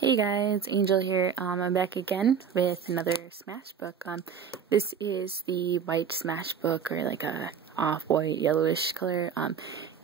Hey guys, Angel here. I'm back again with another Smashbook. This is the white Smashbook, or like a off-white yellowish color.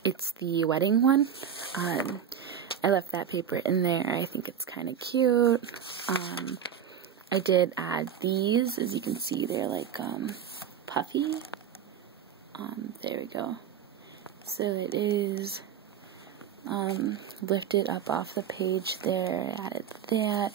It's the wedding one. I left that paper in there. I think it's kind of cute. I did add these. As you can see, they're like puffy. There we go. So it is lifted up off the page there. I added that,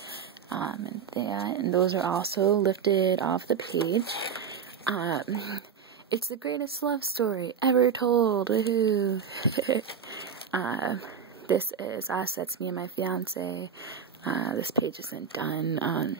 and that, and those are also lifted off the page. It's the greatest love story ever told. Woohoo! This is us. That's me and my fiance. This page isn't done.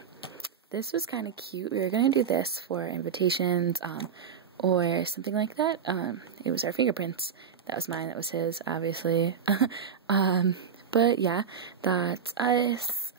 This was kind of cute. We were gonna do this for invitations, or something like that. It was our fingerprints. That was mine, that was his, obviously. But yeah, that's us.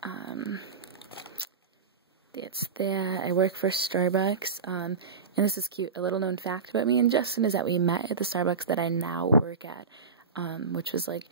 That's that. I work for Starbucks, and this is cute. A little known fact about me and Justin is that we met at the Starbucks that I now work at, which was like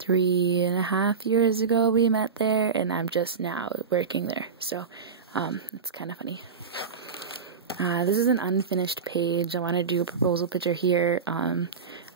3.5 years ago we met there, and I'm just now working there. So, it's kind of funny. This is an unfinished page. I want to do a proposal picture here.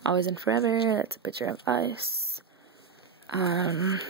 Always and Forever. That's a picture of us. That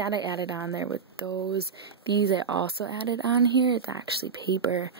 I added on there with those. These I also added on here. It's actually paper.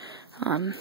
Added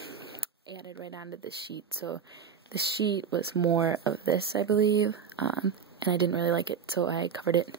right onto the sheet. So the sheet was more of this, I believe. And I didn't really like it, so I covered it.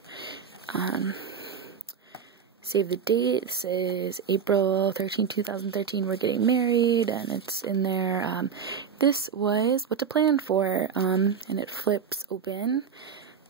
Save the date. This is April 13, 2013. We're getting married, and it's in there. This was what to plan for, and it flips open.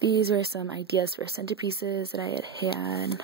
These were some ideas for centerpieces that I had.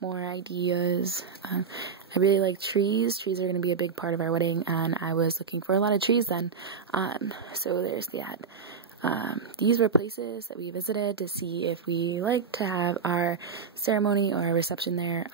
More ideas. I really like trees. Trees are going to be a big part of our wedding, and I was looking for a lot of trees then. So there's that. These were places that we visited to see if we like to have our ceremony or a reception there.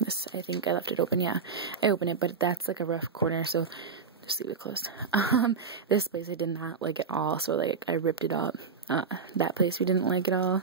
This, I think I left it open. Yeah, I opened it, but that's like a rough corner, so just leave it closed. This place I did not like at all, so like I ripped it up. That place we didn't like at all.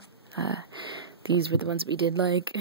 These were the ones we did like.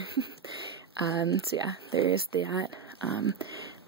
So yeah, there's that.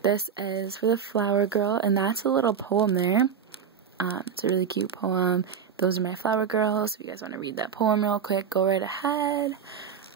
This is for the flower girl, and that's a little poem there. It's a really cute poem. Those are my flower girls. If you guys want to read that poem real quick, go right ahead.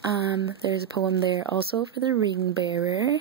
There's a poem there also for the ring bearer.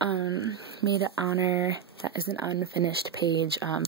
Made to honor. That is an unfinished page. I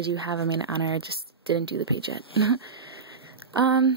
do have a made to honor. I just didn't do the page yet.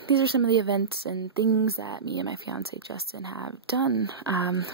These are some of the events and things that me and my fiance Justin have done.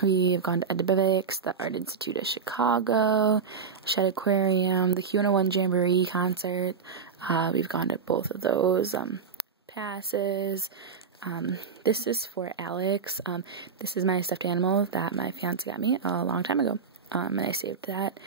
We've gone to Edinburgh, the Art Institute of Chicago, Shed Aquarium, the Q101 Jamboree concert. We've gone to both of those passes. This is for Alex. This is my stuffed animal that my fiance got me a long time ago, and I saved that.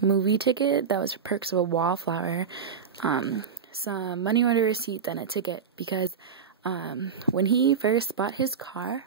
Movie ticket, that was for Perks of a Wallflower. Some money order receipt, and a ticket, because when he first bought his car,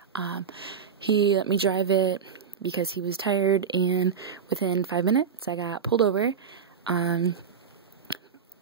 he let me drive it because he was tired, and within 5 minutes I got pulled over.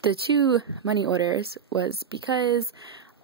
The 2 money orders was because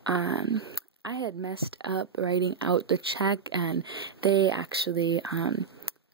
I had messed up writing out the check, and they actually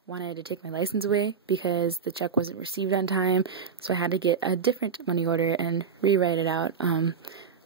wanted to take my license away because the check wasn't received on time, so I had to get a different money order and rewrite it out,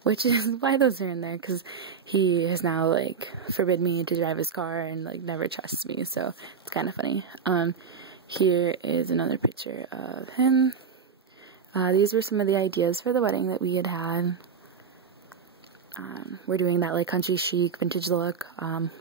which is why those are in there, because he has now, like, forbid me to drive his car and, like, never trusts me, so it's kind of funny. Here is another picture of him. These were some of the ideas for the wedding that we had. We're doing that like country chic vintage look.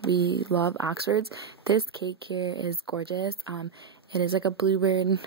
We love Oxfords. This cake here is gorgeous. It is like a bluebird,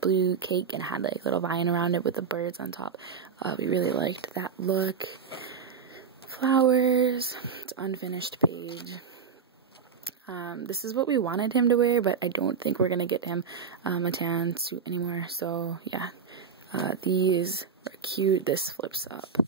blue cake, and had like little vine around it with the birds on top. We really liked that look. Flowers. It's an unfinished page. This is what we wanted him to wear, but I don't think we're gonna get him a tan suit anymore. So yeah, these are cute. This flips up.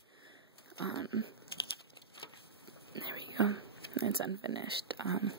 There we go. It's unfinished. I'm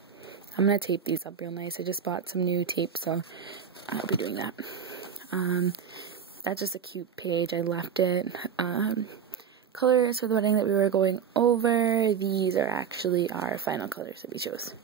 gonna tape these up real nice. I just bought some new tape, so I'll be doing that. That's just a cute page. I left it colors for the wedding that we were going over. These are actually our final colors that we chose.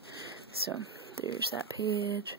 So there's that page.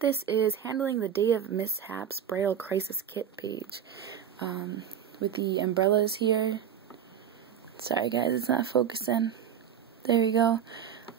This is Handling the Day of Mishaps Bridal Crisis Kit page. With the umbrellas here. Sorry guys, it's not focusing. There you go.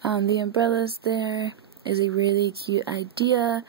The umbrellas there is a really cute idea.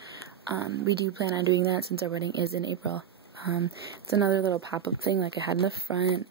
We do plan on doing that since our wedding is in April. It's another little pop-up thing like I had in the front.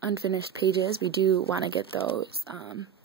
Unfinished pages, we do want to get those.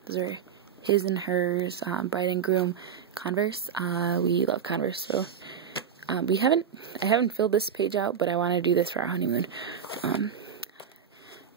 Those are his and hers, bride and groom Converse. We love Converse, so I haven't filled this page out, but I want to do this for our honeymoon.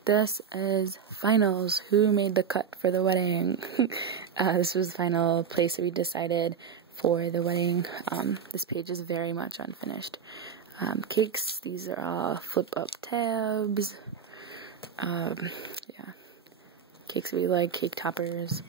This is finals. Who made the cut for the wedding? This was the final place that we decided for the wedding. This page is very much unfinished. Cakes, these are all flip-up tabs. Yeah, cakes we like, cake toppers.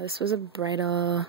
This was a bridal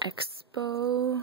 expo.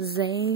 Zay.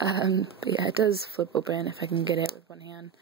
But yeah, it does flip open if I can get it with one hand.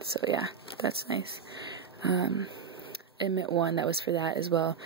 So yeah, that's nice. Admit one, that was for that as well.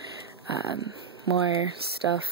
More stuff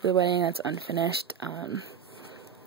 for the wedding that's unfinished.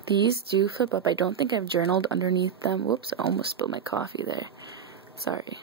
These do flip up. I don't think I've journaled underneath them. Whoops, I almost spilled my coffee there. Sorry.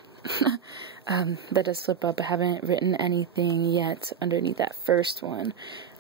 That does flip up. I haven't written anything yet underneath that first one.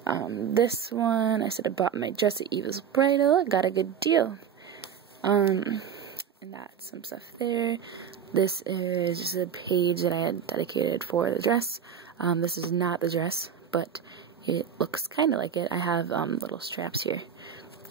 This one, I said I bought my dress at Eva's Bridal. I got a good deal. And that's some stuff there. This is just a page that I had dedicated for the dress. This is not the dress, but it looks kind of like it. I have little straps here.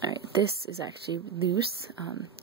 Alright, this is actually loose.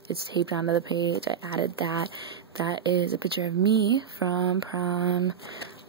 It's taped onto the page. I added that. That is a picture of me from prom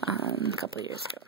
a couple of years ago.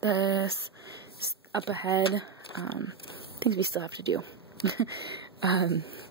This up ahead, things we still have to do.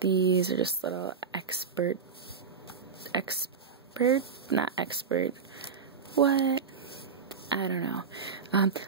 These are just little not expert, what? I don't know.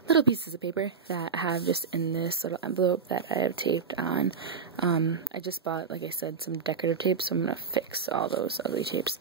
Little pieces of paper that I have just in this little envelope that I have taped on. I just bought, like I said, some decorative tape, so I'm going to fix all those ugly tapes.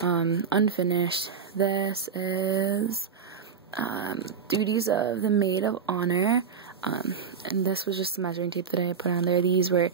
Unfinished. This is Duties of the Maid of Honor. And this was just the measuring tape that I put on there. These were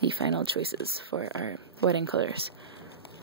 the final choices for our wedding colors.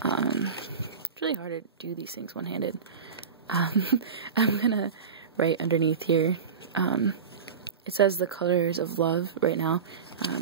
It's really hard to do these things one-handed. I'm gonna write underneath here. It says the colors of love right now,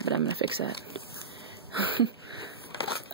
but I'm gonna fix that.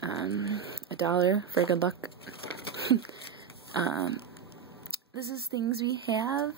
$1 for good luck. This is things we have,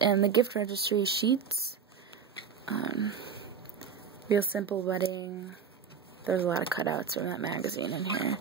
and the gift registry sheets. Real Simple Wedding. There's a lot of cutouts from that magazine in here.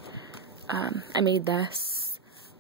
I made this.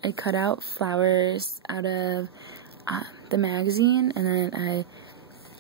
I cut out flowers out of the magazine, and then I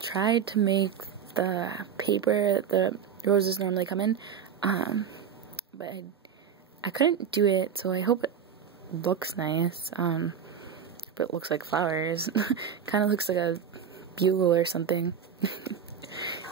tried to make the paper that the roses normally come in, but I couldn't do it, so I hope it looks nice, but it looks like flowers. Kind of looks like a bugle or something.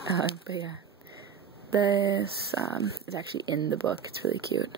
But yeah, this is actually in the book. It's really cute.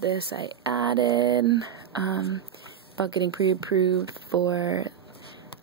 This I added about getting pre-approved for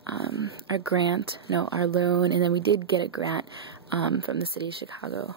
our grant, no, our loan, and then we did get a grant from the city of Chicago,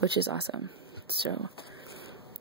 which is awesome. So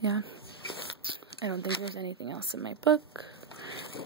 yeah, I don't think there's anything else in my book.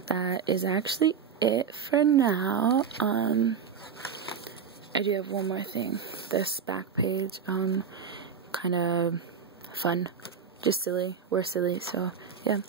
That is actually it for now. I do have one more thing. This back page, kind of fun, just silly. We're silly, so yeah.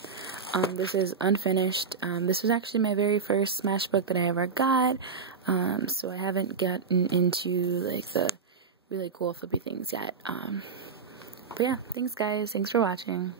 This is unfinished. This was actually my very first Smashbook that I ever got, so I haven't gotten into like the really cool flippy things yet. But yeah, thanks guys. Thanks for watching.